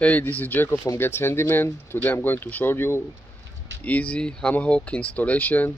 Hey, this is Jacob from Getz Handyman. Today I'm going to show you easy Hammock installation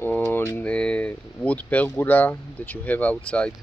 on a wood pergola that you have outside.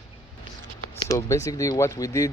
So basically what we did,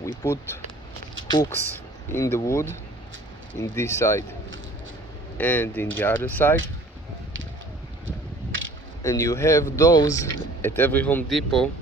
we put hooks in the wood in this side and in the other side, and you have those at every Home Depot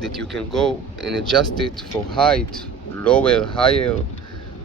that you can go and adjust it for height, lower, higher.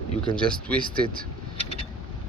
You can just twist it,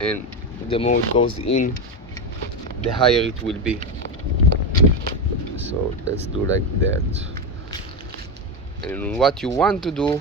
and the more it goes in, the higher it will be. So let's do like that. And what you want to do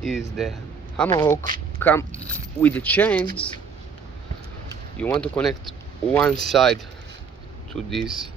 is the Hammock come with the chains. You want to connect one side to this.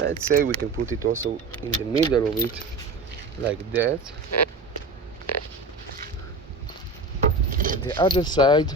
Let's say we can put it also in the middle of it like that, and the other side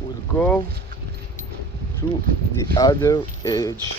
will go to the other edge.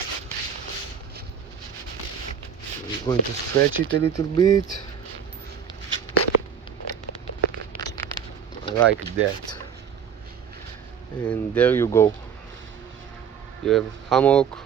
I'm going to stretch it a little bit like that, and there you go. You have hammock,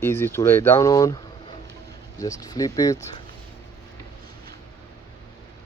easy to lay down on. Just flip it.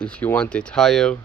If you want it higher,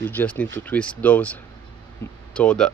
you just need to twist those toward the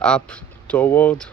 up toward,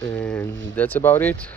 and that's about it.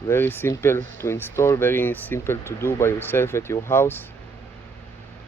Very simple to install, very simple to do by yourself at your house.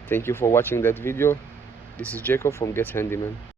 Thank you for watching that video. This is Jacob from Getz Handyman.